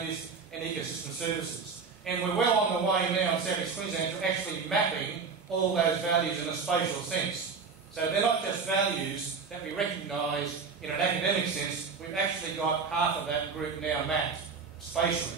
values and ecosystem services. And we're well on the way now in South East Queensland to actually mapping all those values in a spatial sense. So they're not just values that we recognise in an academic sense, we've actually got half of that group now mapped spatially.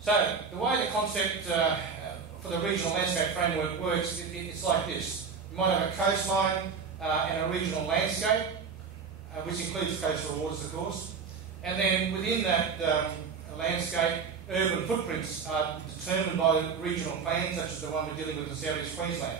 So the way the concept for the regional landscape framework works, it's like this. You might have a coastline and a regional landscape, which includes coastal waters, of course. And then within that landscape, urban footprints are determined by the regional plans, such as the one we're dealing with in South East Queensland.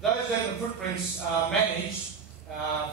Those urban footprints are managed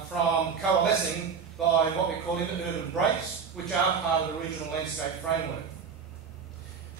from coalescing by what we call inter-urban breaks, which are part of the regional landscape framework.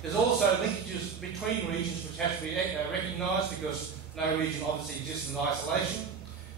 There's also linkages between regions which have to be recognised, because no region obviously exists in isolation.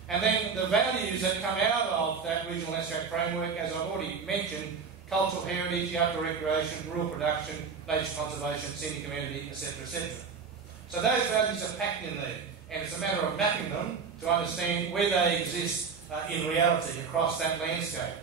And then the values that come out of that regional landscape framework, as I've already mentioned, cultural heritage, outdoor recreation, rural production, nature conservation, scenic amenity, etc., etc. So those values are packed in there, and it's a matter of mapping them to understand where they exist in reality across that landscape.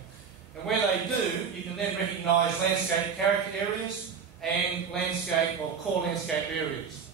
And where they do, you can then recognise landscape character areas and landscape or core landscape areas.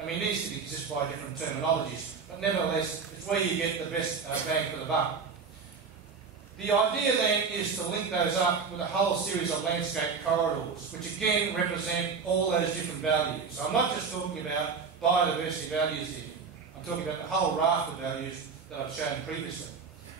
I mean, these could exist by different terminologies, but nevertheless, it's where you get the best bang for the buck. The idea then is to link those up with a whole series of landscape corridors, which again represent all those different values. So I'm not just talking about biodiversity values here. I'm talking about the whole raft of values that I've shown previously.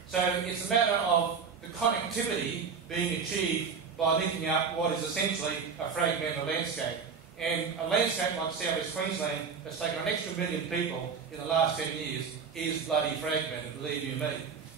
So it's a matter of the connectivity being achieved by linking up what is essentially a fragmented landscape. And a landscape like South East Queensland that's taken an extra 1 million people in the last 10 years is bloody fragmented, believe you me.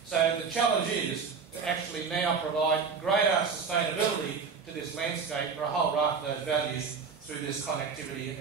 So the challenge is to actually now provide greater sustainability to this landscape for a whole raft of those values through this connectivity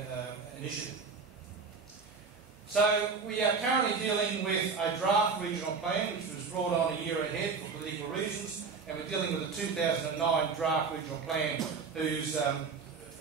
initiative. So we are currently dealing with a draft regional plan which was brought on a year ahead for political reasons, and we're dealing with a 2009 draft regional plan whose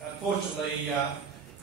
unfortunately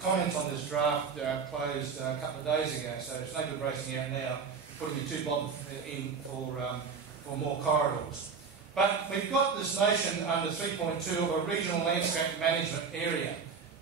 comments on this draft closed a couple of days ago, so it's no good racing out now putting the two bombs in for more corridors. But we've got this notion under 3.2 of a regional landscape management area,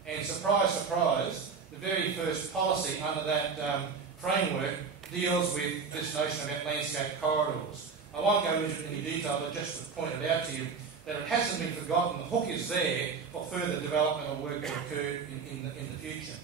and surprise, surprise, the very first policy under that framework deals with this notion about landscape corridors. I won't go into any detail, but just to point it out to you that it hasn't been forgotten. The hook is there for further development of work to occur in the future.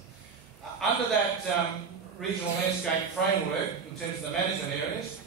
Under that regional landscape framework, in terms of the management areas,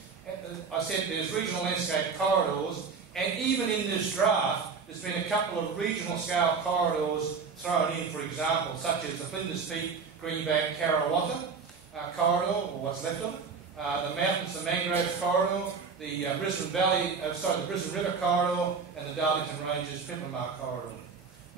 I said there's regional landscape corridors, and even in this draft, there's been a couple of regional scale corridors thrown in, for example, such as the Flinders Peak, Greenbank, Karawata corridor, or what's left of it, the Mountains and Mangroves corridor, the the Brisbane River corridor, and the Darlington Ranges Pimplemark corridor.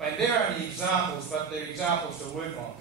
I mean, they're only examples, but they're examples to work on.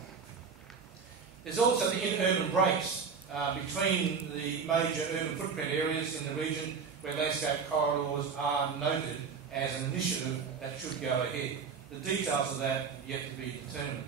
There's also the in-urban breaks between the major urban footprint areas in the region where landscape corridors are noted as an initiative that should go ahead. The details of that are yet to be determined.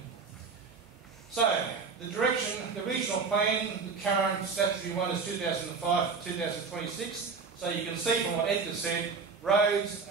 So, the direction, the regional plan, the current statutory one is 2005 to 2026. So you can see from what Edgar said, roads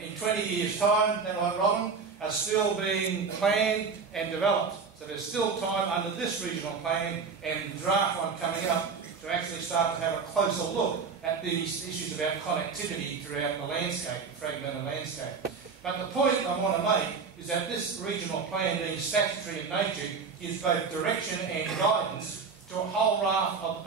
in 20 years' time, that right, Robin, are still being planned and developed. So there's still time under this regional plan and the draft one coming up to actually start to have a closer look at these issues about connectivity throughout the landscape, the fragmented landscape. But the point I want to make is that this regional plan, being statutory in nature, gives both direction and guidance to a whole raft of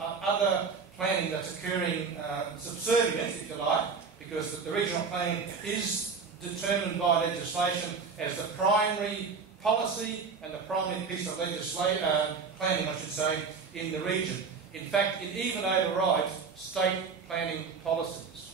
other planning that's occurring subservient, if you like, because the regional plan is determined by legislation as the primary policy and the primary piece of planning, I should say, in the region. In fact, it even overrides state planning policies.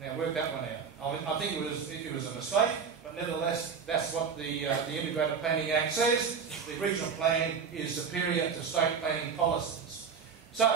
Now, work that one out. I think it was a mistake, but nevertheless, that's what the Integrated Planning Act says. The regional plan is superior to state planning policies. So,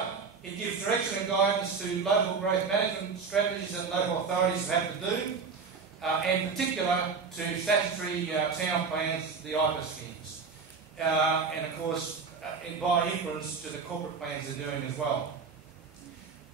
it gives direction and guidance to local growth management strategies that local authorities have to do, and in particular to statutory town plans, the IPA schemes. And of course, by inference to the corporate plans they're doing as well.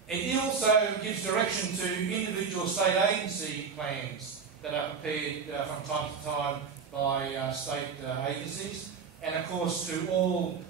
It also gives direction to individual state agency plans that that are prepared from time to time by state agencies, and of course to all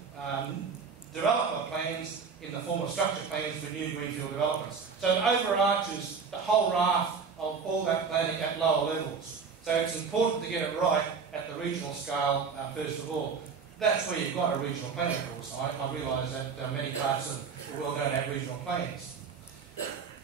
developer plans in the form of structure plans for new greenfield developments. So it overarches the whole raft of all that planning at lower levels. So it's important to get it right at the regional scale first of all. That's where you've got a regional plan, of course. I realise that many parts of the world don't have regional plans.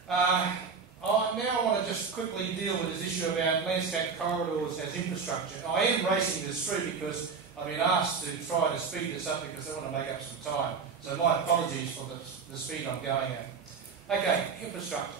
I now want to just quickly deal with this issue about landscape corridors as infrastructure. I am racing this through because I've been asked to try to speed this up because I want to make up some time. So my apologies for the speed I'm going at. Okay, infrastructure.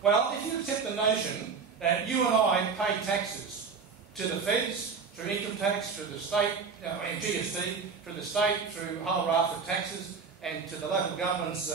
Well, if you accept the notion that you and I pay taxes to the feds, through income tax, through the state, and GST, through the state, through a whole raft of taxes, and to the local governments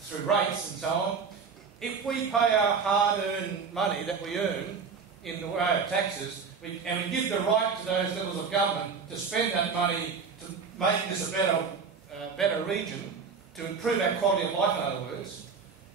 through rates and so on, if we pay our hard-earned money that we earn in the way of taxes, and we give the right to those levels of government to spend that money to make this a better region, to improve our quality of life, in other words.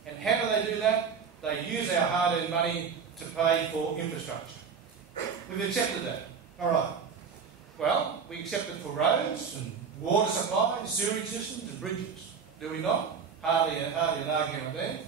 And how do they do that? They use our hard-earned money to pay for infrastructure. We've accepted that. All right. Well, we accept it for roads and water supplies, sewage systems and bridges. Do we not? Hardly an argument there.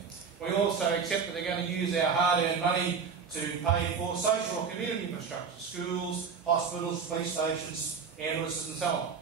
We also accept that they're going to use our hard-earned money to pay for social or community infrastructure, schools, hospitals, police stations, ambulances and so on.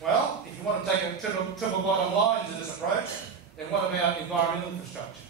Well, if you want to take a triple bottom line to this approach, then what about environmental infrastructure?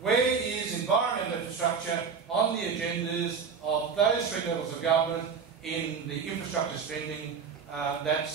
Where is environmental infrastructure on the agendas of those three levels of government in the infrastructure spending that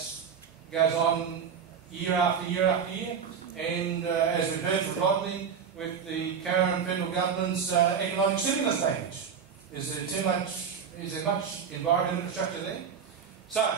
goes on year after year after year? And as we've heard from Rodney, with the current federal government's economic stimulus package, is there much environmental infrastructure there? So,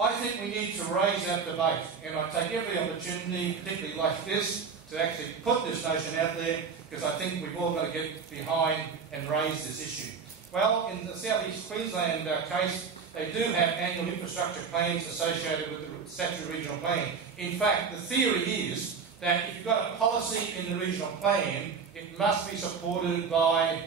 I think we need to raise that debate, and I take every opportunity, particularly like this, to actually put this notion out there, because I think we've all got to get behind and raise this issue. Well, in the South East Queensland case, they do have annual infrastructure plans associated with the statutory regional plan. In fact, the theory is that if you've got a policy in the regional plan, it must be supported by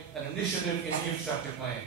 an initiative in the infrastructure plan.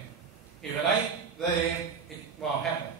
If it ain't there, it won't happen.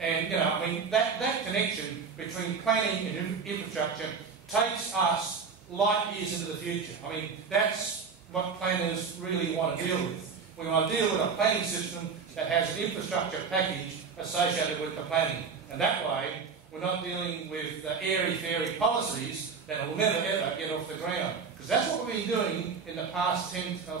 And, I mean, that connection between planning and infrastructure takes us light years into the future. I mean, that's what planners really want to deal with. We want to deal with a planning system that has an infrastructure package associated with the planning. And that way, we're not dealing with airy-fairy policies that will never ever get off the ground. Because that's what we've been doing in the past 10 or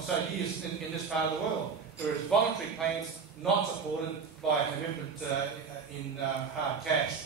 so years in this part of the world. There is voluntary plans not supported by a commitment in hard cash.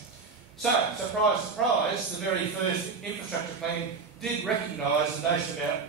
So, surprise, surprise, the very first infrastructure plan did recognise the notion about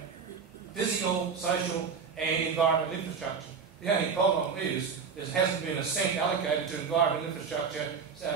physical, social and environmental infrastructure. The only problem is there hasn't been a cent allocated to environmental infrastructure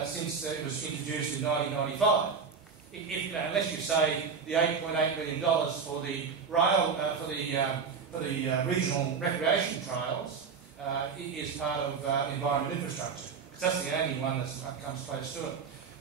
since it was introduced in 1995. Unless you say the $8.8 million for the rail, for the regional recreation trails is part of environmental infrastructure, because that's the only one that comes close to it.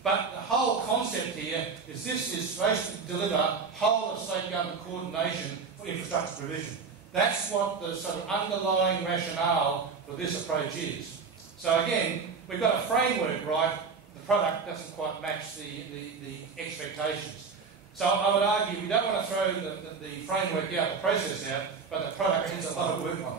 But the whole concept here is this is supposed to deliver whole of state government coordination for infrastructure provision. That's what the sort of underlying rationale for this approach is. So again, we've got a framework right, the product doesn't quite match the expectations. So I would argue we don't want to throw the framework out, the process out, but the product needs a lot of work on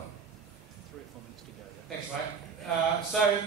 it. 3 or 4 minutes to go. Yeah. Thanks, mate. So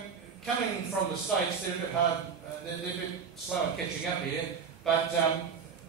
coming from the States, they're a bit hard, they're a bit slow in catching up here, but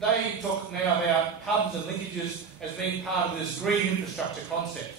they talk now about hubs and linkages as being part of this green infrastructure concept.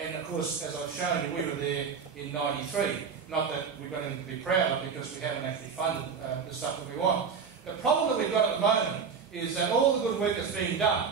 And of course, as I've shown you, we were there in '93. Not that we've got anything to be proud of because we haven't actually funded the stuff that we want. The problem that we've got at the moment is that all the good work that's being done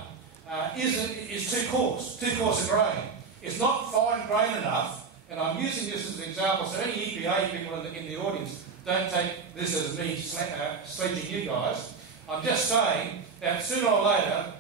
is too coarse a grain. It's not fine grain enough, and I'm using this as an example, so any EPA people in the audience don't take this as me sledging you guys. I'm just saying that sooner or later,